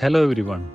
Hello everyone.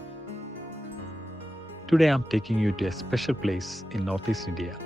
Today I'm taking you to a special place in Northeast India,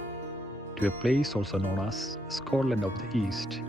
to a place also known as Scotland of the East.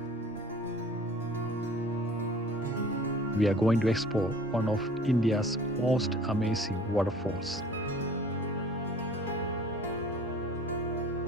We are going to explore one of India's most amazing waterfalls.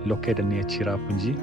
Located near Chirapunji,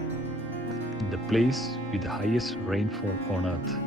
the place with the highest rainfall on earth.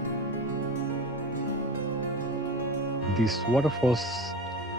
This waterfalls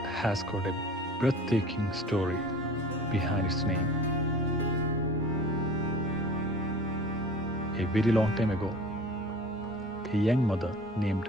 has got a breathtaking story behind its name. A very long time ago, a young mother named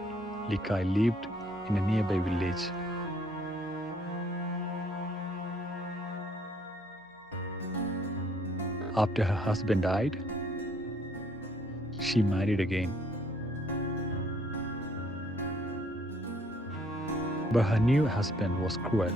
Likai lived in a nearby village. After her husband died, she married again. But her new husband was cruel.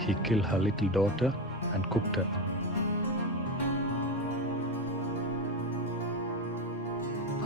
He killed her little daughter and cooked her.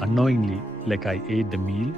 Unknowingly, Likai ate the meal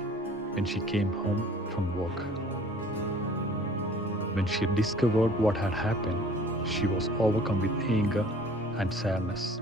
when she came home from work. When she discovered what had happened, she was overcome with anger and sadness.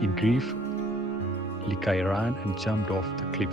In grief, Likai ran and jumped off the cliff,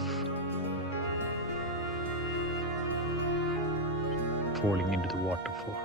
falling into the waterfall.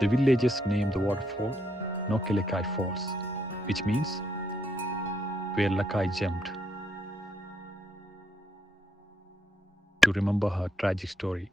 The villagers named the waterfall Nokalikai Falls, which means where Likai jumped, to remember her tragic story.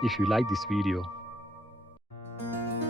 If you like this video,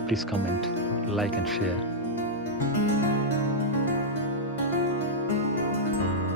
please comment, like and share.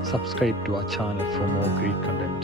Subscribe to our channel for more great content.